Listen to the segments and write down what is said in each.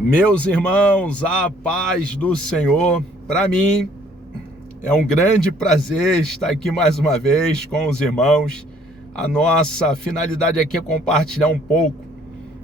Meus irmãos, a paz do Senhor. Para mim é um grande prazer estar aqui mais uma vez com os irmãos. A nossa finalidade aqui é compartilhar um pouco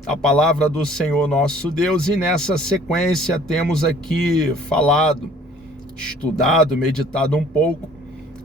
a palavra do Senhor nosso Deus, e nessa sequência temos aqui falado, estudado, meditado um pouco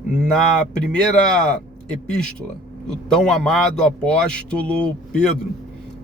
na primeira epístola do tão amado apóstolo Pedro.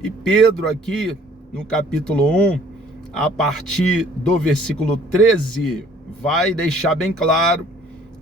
E Pedro aqui no capítulo 1, a partir do versículo 13, vai deixar bem claro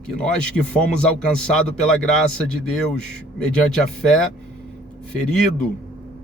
que nós que fomos alcançados pela graça de Deus, mediante a fé, ferido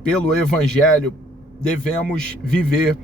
pelo Evangelho, devemos viver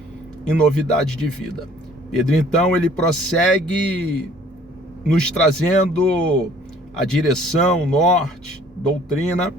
em novidade de vida. Pedro, então, ele prossegue nos trazendo a direção, norte, doutrina,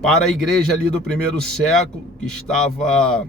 para a igreja ali do primeiro século, que estava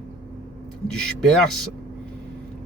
dispersa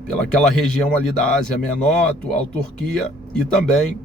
pelaquela região ali da Ásia Menor, atual Turquia, e também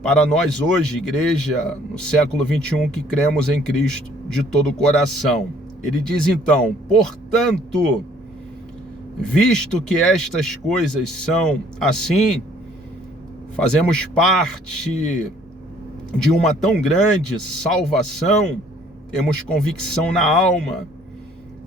para nós hoje, igreja no século 21, que cremos em Cristo de todo o coração. Ele diz então: portanto, visto que estas coisas são assim, fazemos parte de uma tão grande salvação, temos convicção na alma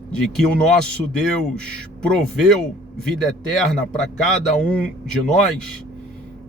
de que o nosso Deus proveu vida eterna para cada um de nós.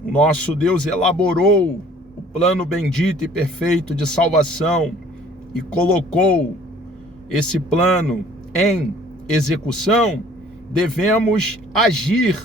O nosso Deus elaborou o plano bendito e perfeito de salvação e colocou esse plano em execução. Devemos agir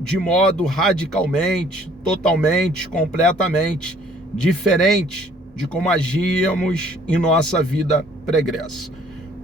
de modo radicalmente, totalmente, completamente diferente de como agíamos em nossa vida pregressa.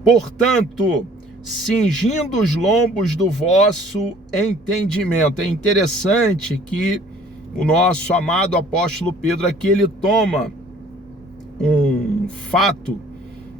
Portanto, cingindo os lombos do vosso entendimento. É interessante que o nosso amado apóstolo Pedro aqui, ele toma um fato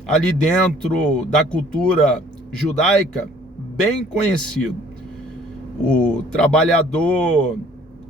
ali dentro da cultura judaica bem conhecido. O trabalhador,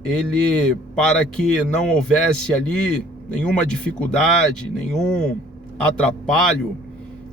ele, para que não houvesse ali nenhuma dificuldade, nenhum atrapalho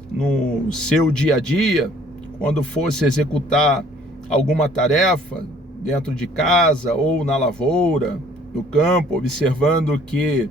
no seu dia a dia, quando fosse executar alguma tarefa dentro de casa ou na lavoura, no campo, observando que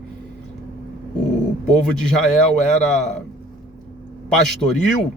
o povo de Israel era pastoril,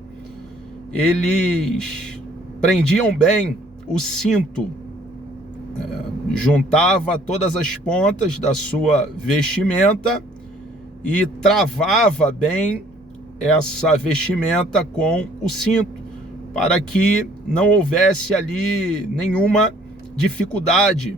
eles prendiam bem o cinto, juntava todas as pontas da sua vestimenta e travava bem essa vestimenta com o cinto, para que não houvesse ali nenhuma dificuldade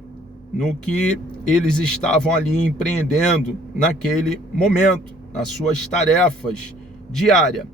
no que eles estavam ali empreendendo naquele momento, nas suas tarefas diárias.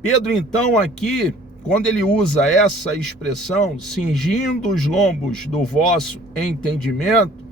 Pedro, então, aqui, quando ele usa essa expressão, cingindo os lombos do vosso entendimento,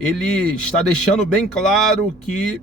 ele está deixando bem claro que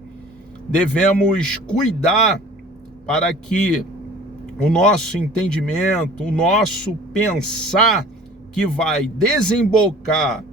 devemos cuidar para que o nosso entendimento, o nosso pensar, que vai desembocar,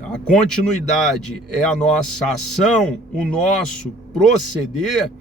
a continuidade é a nossa ação, o nosso proceder,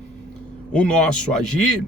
o nosso agir,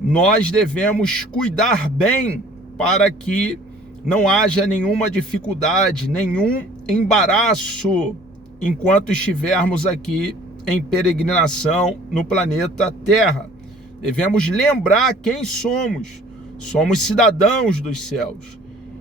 nós devemos cuidar bem para que não haja nenhuma dificuldade, nenhum embaraço enquanto estivermos aqui em peregrinação no planeta Terra. Devemos lembrar quem somos. Somos cidadãos dos céus,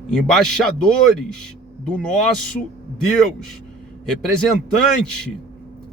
embaixadores do nosso Deus, representante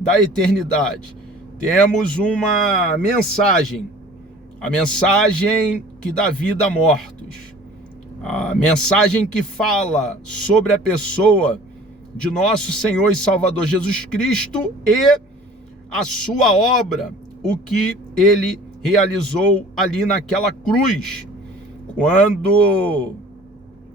da eternidade. Temos uma mensagem, a mensagem que dá vida a mortos, a mensagem que fala sobre a pessoa de nosso Senhor e Salvador Jesus Cristo e a sua obra, o que ele realizou ali naquela cruz, quando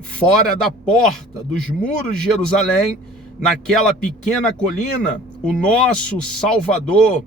fora da porta dos muros de Jerusalém, naquela pequena colina, o nosso Salvador,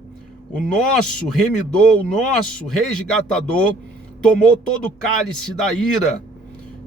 o nosso remidor, o nosso resgatador, tomou todo o cálice da ira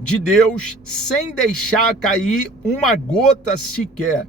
de Deus sem deixar cair uma gota sequer,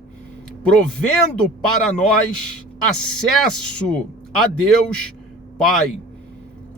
provendo para nós acesso a Deus Pai.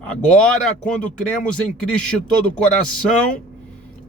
Agora, quando cremos em Cristo de todo o coração,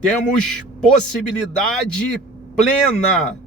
temos possibilidade plena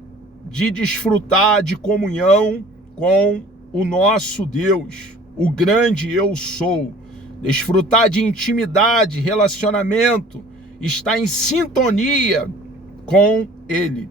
de desfrutar de comunhão com o nosso Deus, o grande eu sou. Desfrutar de intimidade, relacionamento, estar em sintonia com Ele.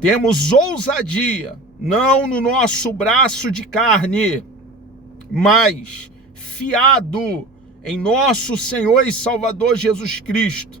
Temos ousadia, não no nosso braço de carne, mas fiado em nosso Senhor e Salvador Jesus Cristo.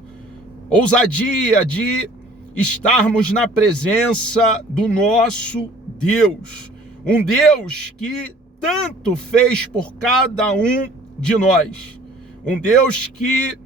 Ousadia de estarmos na presença do nosso Deus. Um Deus que tanto fez por cada um de nós. Um Deus que,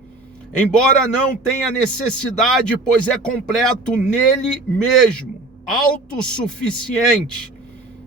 embora não tenha necessidade, pois é completo nele mesmo, autossuficiente,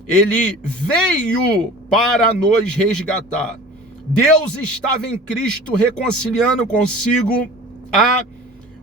ele veio para nos resgatar. Deus estava em Cristo reconciliando consigo a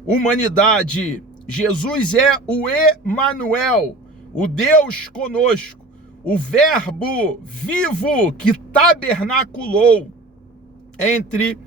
humanidade. Jesus é o Emanuel, o Deus conosco, o Verbo vivo que tabernaculou entre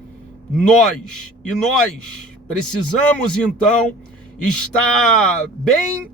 nós. E nós precisamos então estar bem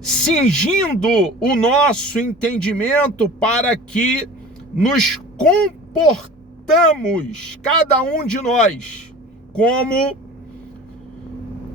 cingindo o nosso entendimento para que nos comportamos, cada um de nós, como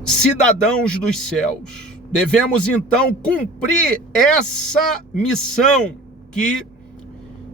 cidadãos dos céus. Devemos então cumprir essa missão que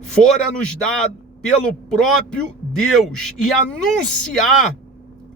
fora nos dada pelo próprio Deus e anunciar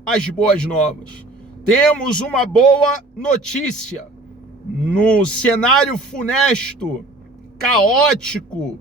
as boas novas. Temos uma boa notícia. No cenário funesto, caótico,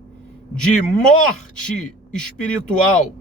de morte espiritual,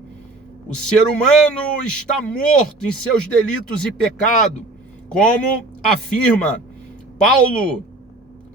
o ser humano está morto em seus delitos e pecado, como afirma Paulo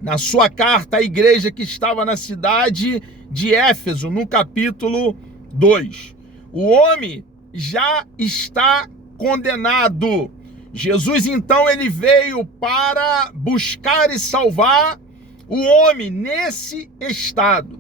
na sua carta à igreja que estava na cidade de Éfeso, no capítulo 2. O homem já está condenado. Jesus, então, ele veio para buscar e salvar o homem nesse estado.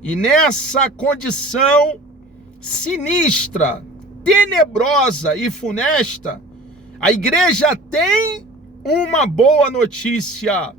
E nessa condição sinistra, tenebrosa e funesta, a igreja tem uma boa notícia.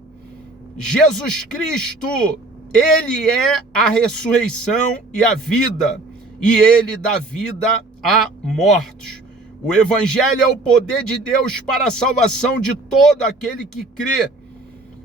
Jesus Cristo, ele é a ressurreição e a vida, e ele dá vida a mortos. O Evangelho é o poder de Deus para a salvação de todo aquele que crê.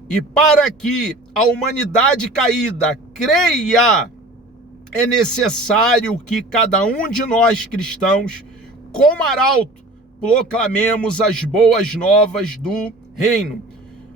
E para que a humanidade caída creia, é necessário que cada um de nós cristãos, como arauto, proclamemos as boas novas do reino.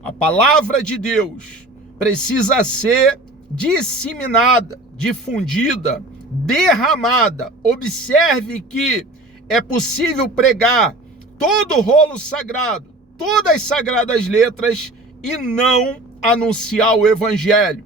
A palavra de Deus precisa ser disseminada, difundida, derramada. Observe que é possível pregar todo o rolo sagrado, todas as sagradas letras e não anunciar o Evangelho.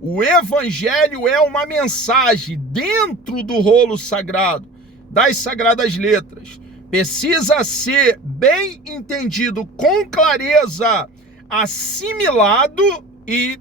O Evangelho é uma mensagem dentro do rolo sagrado, das sagradas letras. Precisa ser bem entendido, com clareza, assimilado e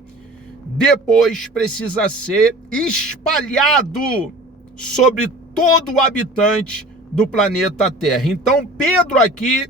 depois precisa ser espalhado sobre todo o habitante do planeta Terra. Então Pedro aqui,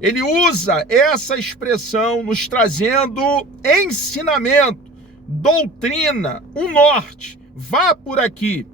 ele usa essa expressão nos trazendo ensinamento, doutrina, um norte. Vá por aqui.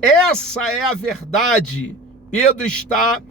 Essa é a verdade. Pedro está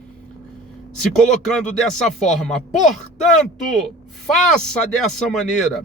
se colocando dessa forma. Portanto, faça dessa maneira.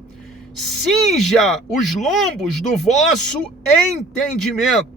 Cinja os lombos do vosso entendimento.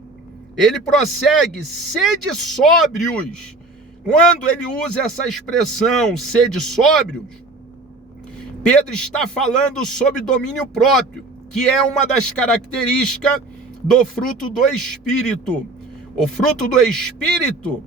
Ele prossegue, sede sóbrios. Quando ele usa essa expressão, sede sóbrios, Pedro está falando sobre domínio próprio, que é uma das características do fruto do Espírito. O fruto do Espírito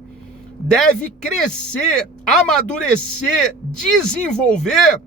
deve crescer, amadurecer, desenvolver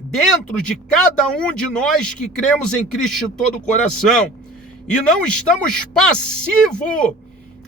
dentro de cada um de nós que cremos em Cristo de todo o coração. E não estamos passivos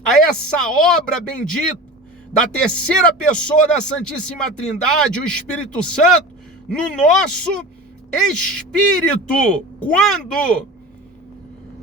a essa obra bendita da terceira pessoa da Santíssima Trindade, o Espírito Santo, no nosso espírito, quando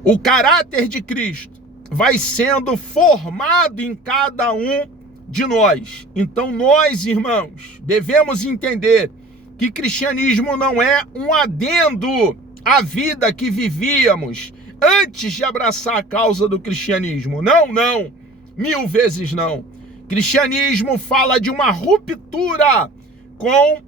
o caráter de Cristo vai sendo formado em cada um de nós. Então nós, irmãos, devemos entender que cristianismo não é um adendo à vida que vivíamos antes de abraçar a causa do cristianismo. Não, não. 1000 vezes não. Cristianismo fala de uma ruptura com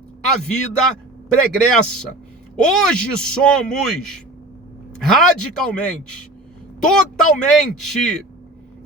a vida pregressa. Hoje somos radicalmente, totalmente,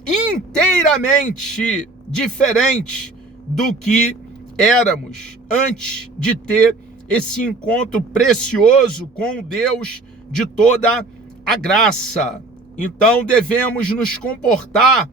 inteiramente diferentes do que éramos antes de ter esse encontro precioso com o Deus de toda a graça. Então devemos nos comportar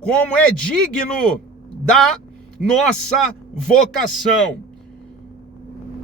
como é digno da nossa vocação.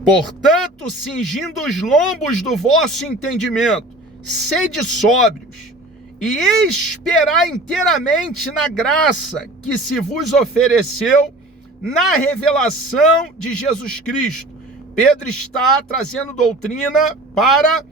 Portanto, cingindo os lombos do vosso entendimento, sede sóbrios e esperai inteiramente na graça que se vos ofereceu na revelação de Jesus Cristo. Pedro está trazendo doutrina para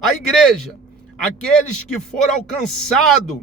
a igreja. Aqueles que foram alcançados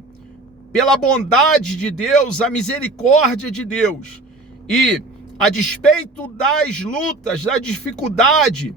pela bondade de Deus, a misericórdia de Deus, e a despeito das lutas, da dificuldade,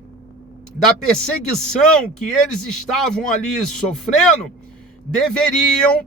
da perseguição que eles estavam ali sofrendo, deveriam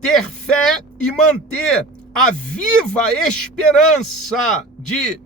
ter fé e manter a viva esperança de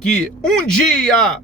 que um dia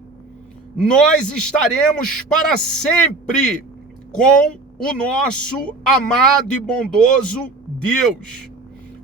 nós estaremos para sempre com o nosso amado e bondoso Deus.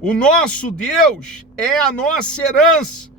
O nosso Deus é a nossa herança,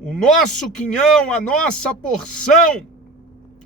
o nosso quinhão, a nossa porção,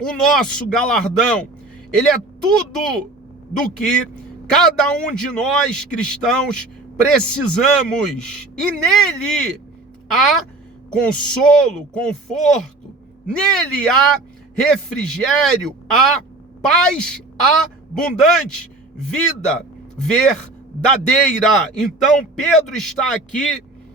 o nosso galardão. Ele é tudo do que cada um de nós cristãos precisamos. E nele há consolo, conforto, nele há refrigério, há paz abundante, vida verdadeira. Então Pedro está aqui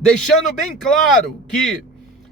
deixando bem claro que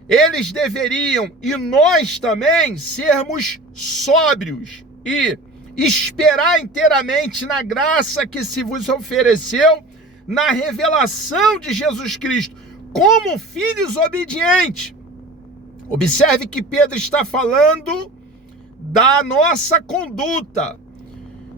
eles deveriam, e nós também, sermos sóbrios e esperar inteiramente na graça que se vos ofereceu na revelação de Jesus Cristo, como filhos obedientes. Observe que Pedro está falando da nossa conduta.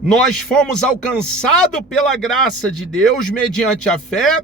Nós fomos alcançados pela graça de Deus mediante a fé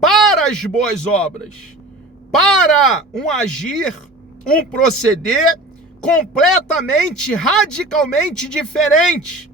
para as boas obras, para um agir, um proceder completamente, radicalmente diferente.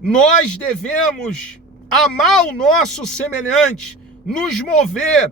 Nós devemos amar o nosso semelhante, nos mover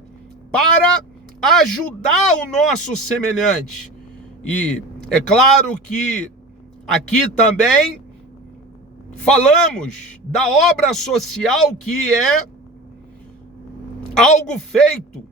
para ajudar o nosso semelhante. E é claro que aqui também falamos da obra social, que é algo feito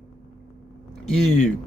e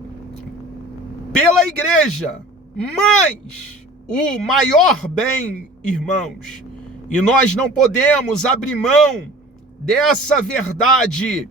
pela igreja, mas o maior bem, irmãos, e nós não podemos abrir mão dessa verdade,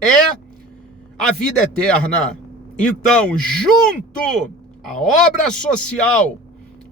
é a vida eterna. Então, junto à obra social,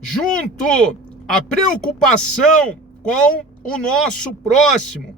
junto à preocupação com o nosso próximo,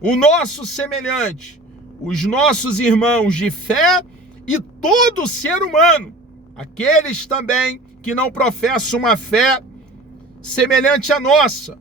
o nosso semelhante, os nossos irmãos de fé e todo ser humano, aqueles também que não professam uma fé semelhante à nossa,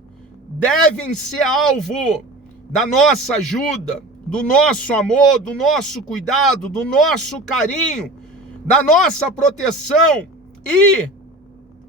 devem ser alvo da nossa ajuda, do nosso amor, do nosso cuidado, do nosso carinho, da nossa proteção, e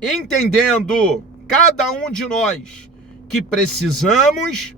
entendendo cada um de nós que precisamos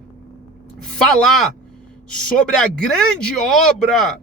falar sobre a grande obra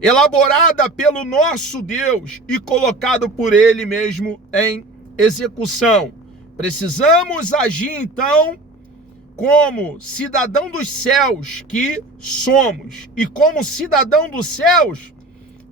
elaborada pelo nosso Deus e colocado por Ele mesmo em execução. Precisamos agir, então, como cidadão dos céus que somos. E como cidadão dos céus,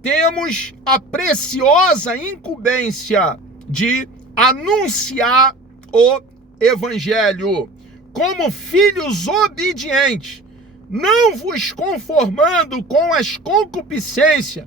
temos a preciosa incumbência de anunciar o Evangelho. Como filhos obedientes, não vos conformando com as concupiscências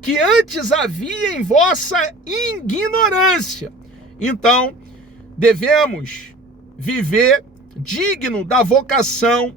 que antes havia em vossa ignorância. Então, devemos viver digno da vocação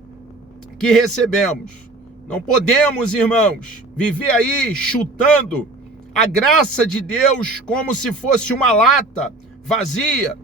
que recebemos. Não podemos, irmãos, viver aí chutando a graça de Deus como se fosse uma lata vazia,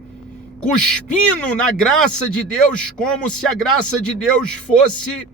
cuspindo na graça de Deus como se a graça de Deus fosse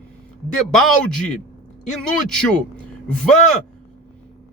debalde, inútil, vã,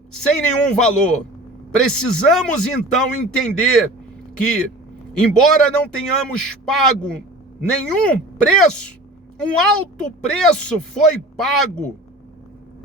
sem nenhum valor. Precisamos então entender que, embora não tenhamos pago nenhum preço, um alto preço foi pago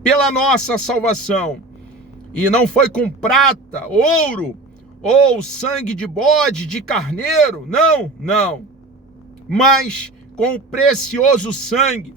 pela nossa salvação. E não foi com prata, ouro, ou sangue de bode, de carneiro, não. Mas com o precioso sangue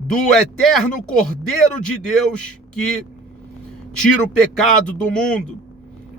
do eterno Cordeiro de Deus que tira o pecado do mundo.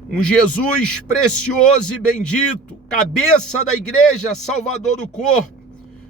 Um Jesus precioso e bendito, cabeça da igreja, salvador do corpo.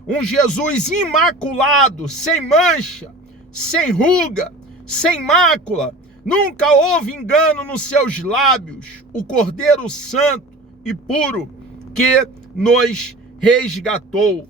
Um Jesus imaculado, sem mancha, sem ruga, sem mácula. Nunca houve engano nos seus lábios. O Cordeiro Santo e puro que nos resgatou.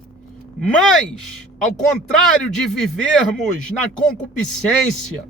Mas, ao contrário de vivermos na concupiscência,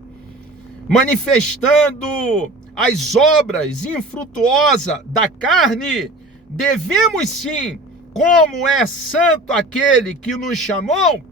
manifestando as obras infrutuosas da carne, devemos sim, como é santo aquele que nos chamou,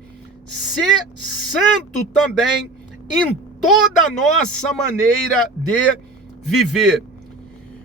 ser santo também em toda a nossa maneira de viver.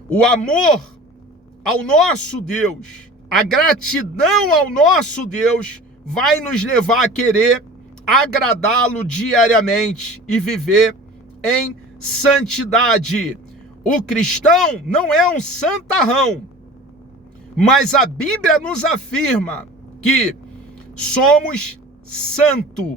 O amor ao nosso Deus, a gratidão ao nosso Deus vai nos levar a querer agradá-lo diariamente e viver em santidade. O cristão não é um santarrão, mas a Bíblia nos afirma que somos santos.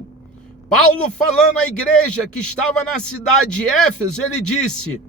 Paulo, falando à igreja que estava na cidade de Éfeso, ele disse: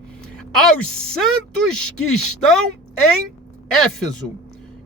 aos santos que estão em Éfeso.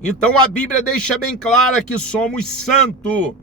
Então a Bíblia deixa bem clara que somos santos.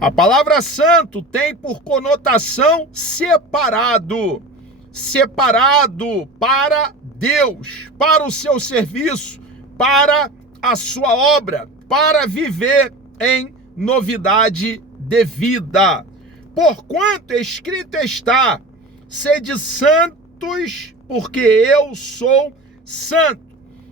A palavra santo tem por conotação separado. Separado para Deus, para o seu serviço, para a sua obra, para viver em novidade de vida. Porquanto escrito está: sede santos, porque eu sou santo.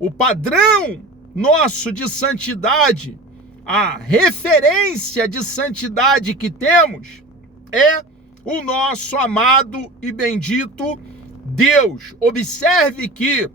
O padrão nosso de santidade, a referência de santidade que temos é o nosso amado e bendito Deus. Observe que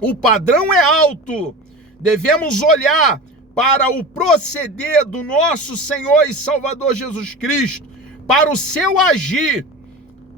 o padrão é alto. Devemos olhar para o proceder do nosso Senhor e Salvador Jesus Cristo, para o seu agir.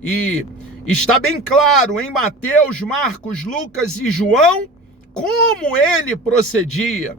E está bem claro em Mateus, Marcos, Lucas e João como ele procedia,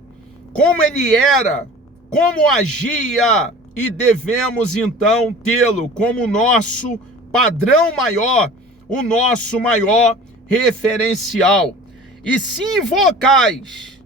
como ele era, como agia, e devemos então tê-lo como nosso padrão maior, o nosso maior referencial. E se invocais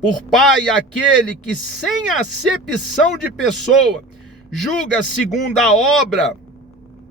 por Pai aquele que sem acepção de pessoa julga segundo a obra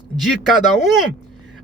de cada um,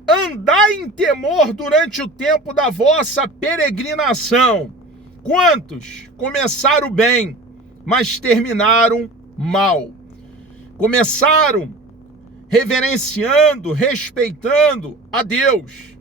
andai em temor durante o tempo da vossa peregrinação. Quantos começaram bem, mas terminaram mal? Começaram reverenciando, respeitando a Deus.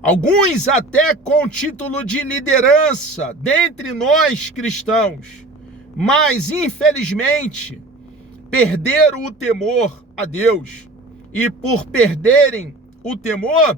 Alguns até com título de liderança dentre nós cristãos. Mas, infelizmente, perderam o temor a Deus. E por perderem o temor,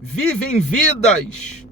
vivem vidas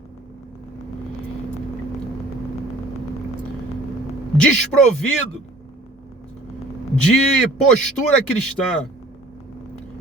desprovidas de postura cristã.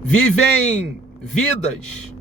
Vivem vidas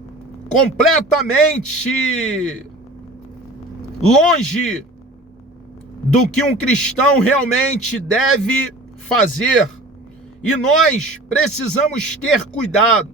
completamente longe do que um cristão realmente deve fazer. E nós precisamos ter cuidado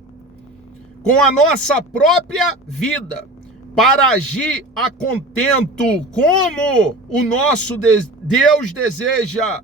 com a nossa própria vida para agir a contento, como o nosso Deus deseja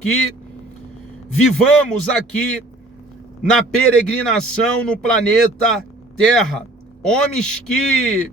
que vivamos aqui na peregrinação no planeta Terra. Homens que,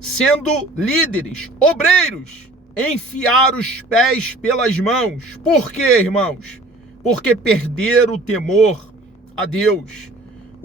sendo líderes, obreiros, enfiaram os pés pelas mãos. Por quê, irmãos? Porque perderam o temor a Deus.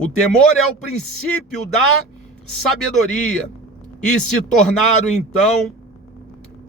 O temor é o princípio da sabedoria. E se tornaram então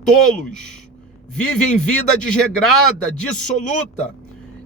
tolos. Vivem vida desregrada, dissoluta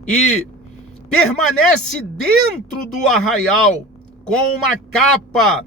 e permanece dentro do arraial com uma capa,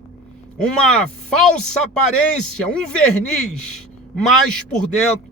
uma falsa aparência, um verniz, mas por dentro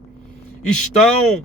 estão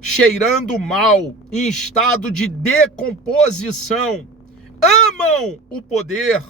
cheirando mal, em estado de decomposição. Amam o poder,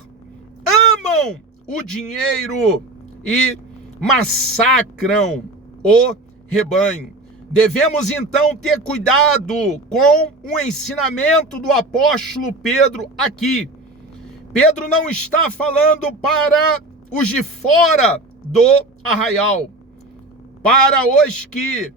amam o dinheiro e massacram o rebanho. Devemos então ter cuidado com o ensinamento do apóstolo Pedro aqui. Pedro não está falando para os de fora do arraial, para os que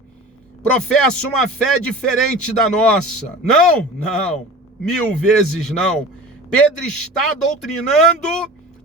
professam uma fé diferente da nossa. Não, 1000 vezes não. Pedro está doutrinando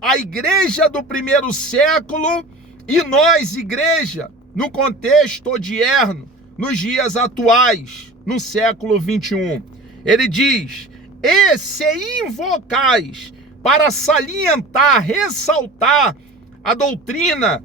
a igreja do primeiro século e nós, igreja, no contexto odierno, nos dias atuais, no século 21. Ele diz: e se invocais para salientar, ressaltar a doutrina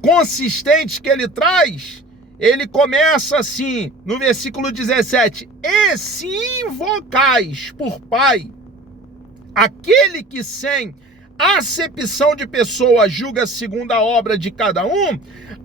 consistente que ele traz, ele começa assim, no versículo 17: e se invocais por Pai, aquele que sem acepção de pessoa julga segundo a obra de cada um,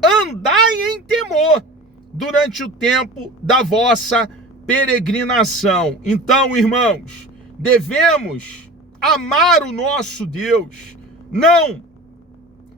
andai em temor durante o tempo da vossa peregrinação. Então, irmãos, devemos amar o nosso Deus, não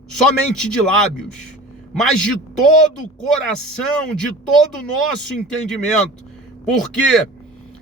somente de lábios, mas de todo o coração, de todo o nosso entendimento, porque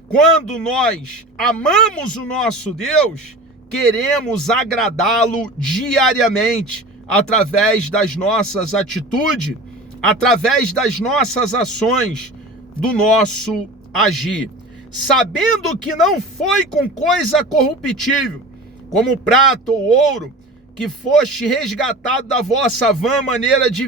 quando nós amamos o nosso Deus, queremos agradá-lo diariamente, através das nossas atitudes, através das nossas ações, do nosso agir. Sabendo que não foi com coisa corruptível, como prata ou ouro, que foste resgatado da vossa vã maneira de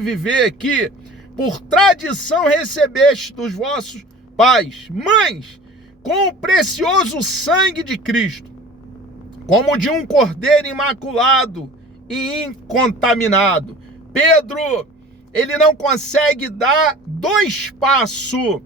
viver, que por tradição recebeste dos vossos pais, mas com o precioso sangue de Cristo, como de um cordeiro imaculado e incontaminado. Pedro, ele não consegue dar 2 passos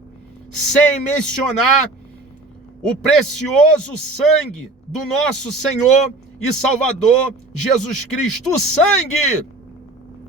sem mencionar o precioso sangue do nosso Senhor e Salvador Jesus Cristo, o sangue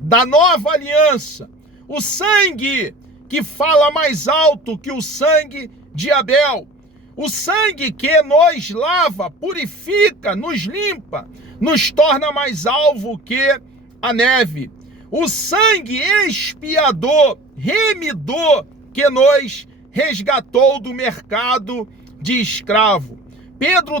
da nova aliança, o sangue que fala mais alto que o sangue de Abel, o sangue que nos lava, purifica, nos limpa, nos torna mais alvo que a neve, o sangue expiador, remidor, que nos resgatou do mercado de escravo. Pedro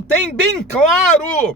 tem bem claro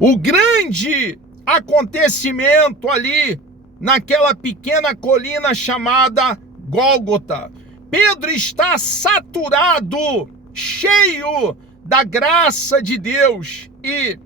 o grande acontecimento ali naquela pequena colina chamada Gólgota. Pedro está saturado, cheio da graça de Deus, e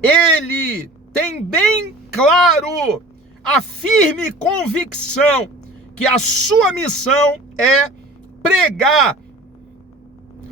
ele tem bem claro a firme convicção que a sua missão é pregar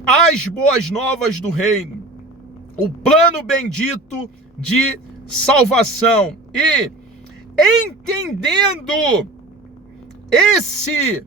as boas novas do reino, o plano bendito de salvação. E entendendo esse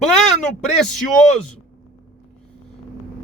plano precioso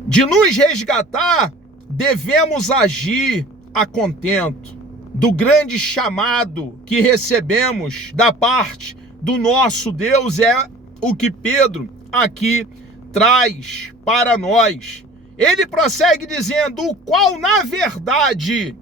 de nos resgatar, devemos agir a contento do grande chamado que recebemos da parte do nosso Deus. É o que Pedro aqui traz para nós. Ele prossegue dizendo: o qual na verdade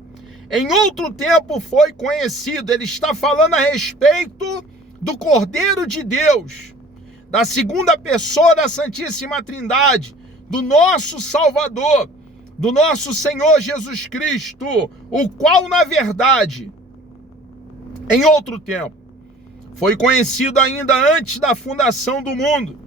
em outro tempo foi conhecido. Ele está falando a respeito do Cordeiro de Deus, da segunda pessoa da Santíssima Trindade, do nosso Salvador, do nosso Senhor Jesus Cristo, o qual na verdade em outro tempo foi conhecido ainda antes da fundação do mundo,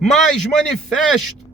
mas manifesto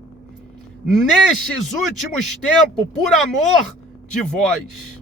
nestes últimos tempos por amor de vós.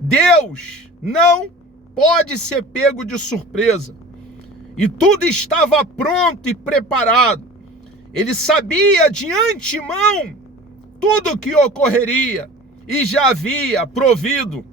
Deus não pode ser pego de surpresa, e tudo estava pronto e preparado. Ele sabia de antemão tudo o que ocorreria, e já havia provido,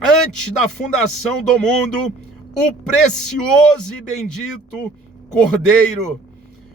antes da fundação do mundo, o precioso e bendito Cordeiro,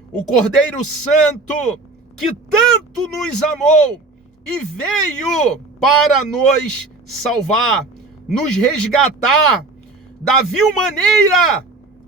o Cordeiro Santo, que tanto nos amou e veio para nos salvar, nos resgatar da vil maneira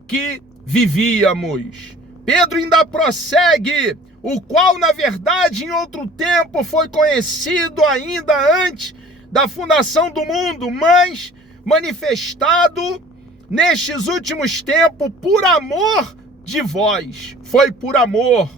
que vivíamos. Pedro ainda prossegue, o qual, na verdade, em outro tempo foi conhecido ainda antes da fundação do mundo, mas manifestado nestes últimos tempos por amor de vós. Foi por amor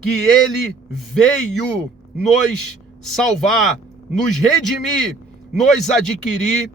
que ele veio nos salvar, nos redimir, nos adquirir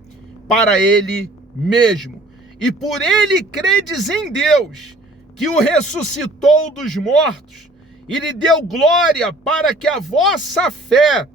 para ele mesmo. E por ele credes em Deus, que o ressuscitou dos mortos e lhe deu glória, para que a vossa fé,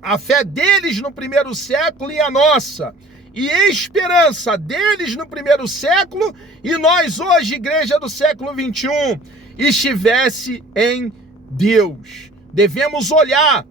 a fé deles no primeiro século e a nossa, e esperança deles no primeiro século e nós hoje, igreja do século 21, estivesse em Deus. Devemos olhar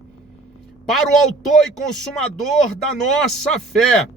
para o autor e consumador da nossa fé,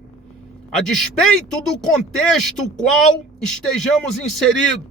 a despeito do contexto qual estejamos inseridos,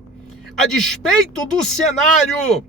a despeito do cenário,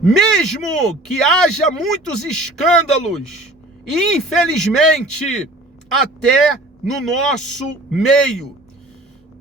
mesmo que haja muitos escândalos, e infelizmente até no nosso meio,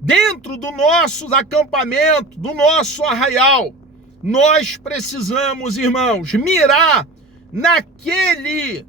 dentro do nosso acampamento, do nosso arraial, nós precisamos, irmãos, mirar naquele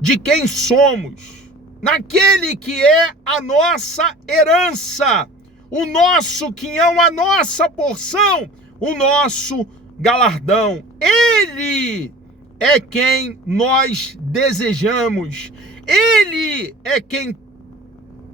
de quem somos, naquele que é a nossa herança, o nosso quinhão, a nossa porção, o nosso galardão. Ele é quem nós desejamos. Ele é quem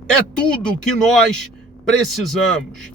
é tudo que nós precisamos.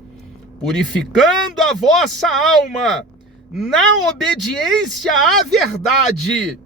Purificando a vossa alma na obediência à verdade,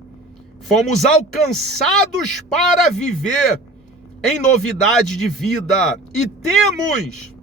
fomos alcançados para viver em novidade de vida. E temos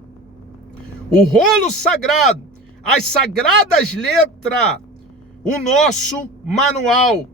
o rolo sagrado, as sagradas letras, o nosso manual,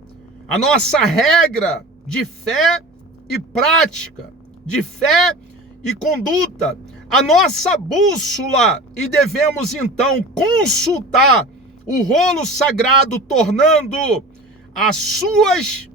a nossa regra de fé e prática, de fé e conduta, a nossa bússola, e devemos então consultar o rolo sagrado, tornando as suas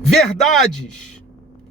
verdades,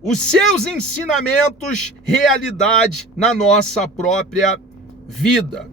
os seus ensinamentos, realidade na nossa própria vida.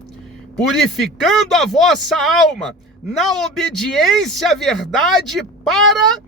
Purificando a vossa alma na obediência à verdade para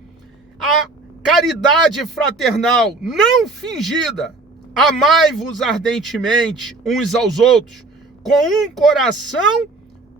a caridade fraternal, não fingida. Amai-vos ardentemente uns aos outros, com um coração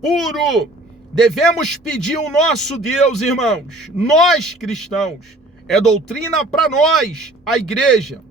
puro. Devemos pedir ao nosso Deus, irmãos, nós cristãos, é doutrina para nós, a igreja,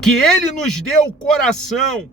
que Ele nos dê o coração,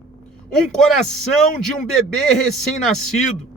um coração de um bebê recém-nascido,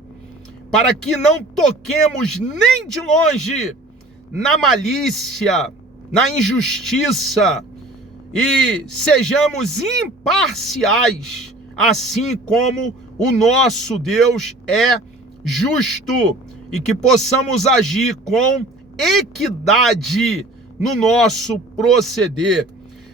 para que não toquemos nem de longe na malícia, na injustiça, e sejamos imparciais, assim como o nosso Deus é justo, e que possamos agir com equidade no nosso proceder,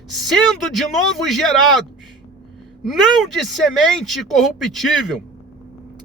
sendo de novo gerados, não de semente corruptível,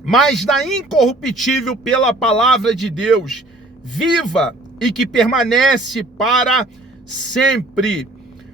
mas da incorruptível pela palavra de Deus, viva e que permanece para sempre.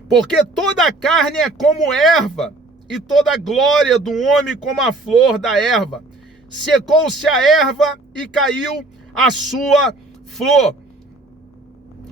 Porque toda a carne é como erva, e toda a glória do homem como a flor da erva. Secou-se a erva e caiu a sua flor.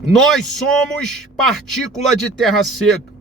Nós somos partícula de terra seca,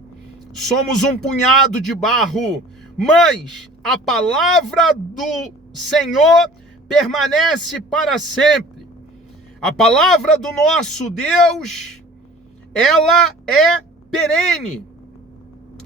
somos um punhado de barro, mas a palavra do Senhor permanece para sempre. A palavra do nosso Deus, ela é perene,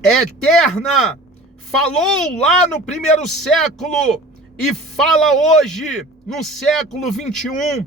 é eterna. Falou lá no primeiro século e fala hoje no século 21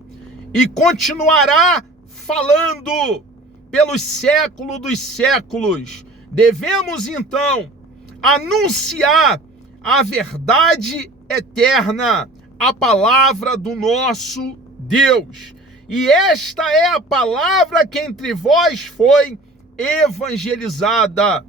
e continuará falando pelos séculos dos séculos. Devemos então anunciar a verdade eterna, a palavra do nosso Deus. e esta é a palavra que entre vós foi evangelizada.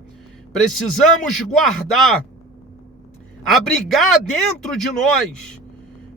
Precisamos guardar, abrigar dentro de nós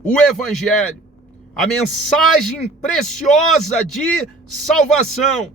o evangelho, a mensagem preciosa de salvação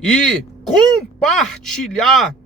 e compartilhar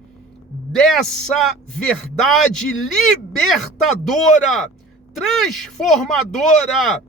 dessa verdade libertadora, transformadora.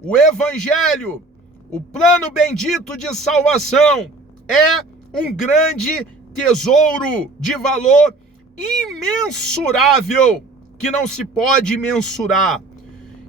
O evangelho, o plano bendito de salvação, é um grande tesouro de valor imensurável que não se pode mensurar.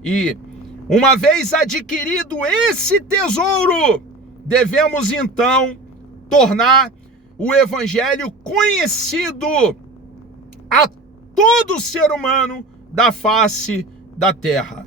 E uma vez adquirido esse tesouro, devemos então tornar o evangelho conhecido a todo ser humano da face da terra.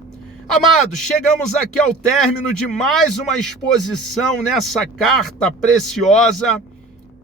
Amados, chegamos aqui ao término de mais uma exposição nessa carta preciosa,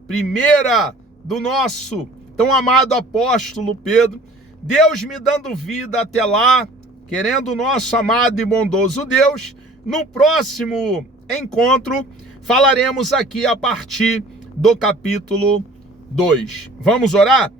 primeira do nosso tão amado apóstolo Pedro. Deus me dando vida até lá, querendo o nosso amado e bondoso Deus, no próximo encontro falaremos aqui a partir do capítulo 2. Vamos orar?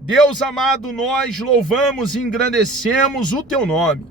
Deus amado, nós louvamos e engrandecemos o teu nome.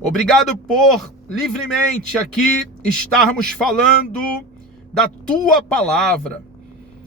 Obrigado por livremente aqui estarmos falando da tua palavra.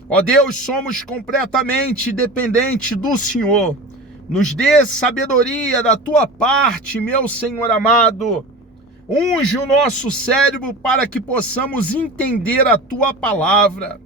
Ó Deus, somos completamente dependentes do Senhor. Nos dê sabedoria da tua parte, meu Senhor amado. Unge o nosso cérebro para que possamos entender a tua palavra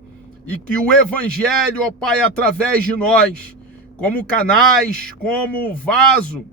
e que o evangelho, ó Pai, através de nós, como canais, como vaso,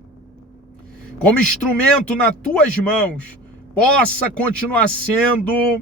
como instrumento nas tuas mãos, possa continuar sendo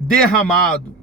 derramado,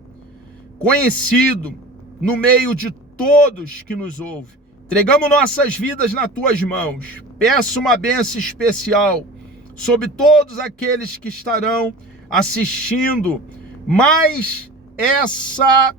conhecido no meio de todos que nos ouvem. Entregamos nossas vidas nas tuas mãos. Peço uma bênção especial sobre todos aqueles que estarão assistindo mais essa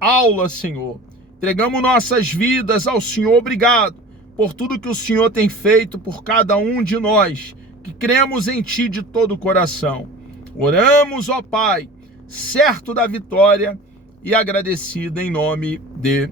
aula, Senhor. Entregamos nossas vidas ao Senhor. Obrigado por tudo que o Senhor tem feito por cada um de nós, que cremos em Ti de todo o coração. Oramos, ó Pai, certo da vitória e agradecido em nome de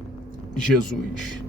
Jesus.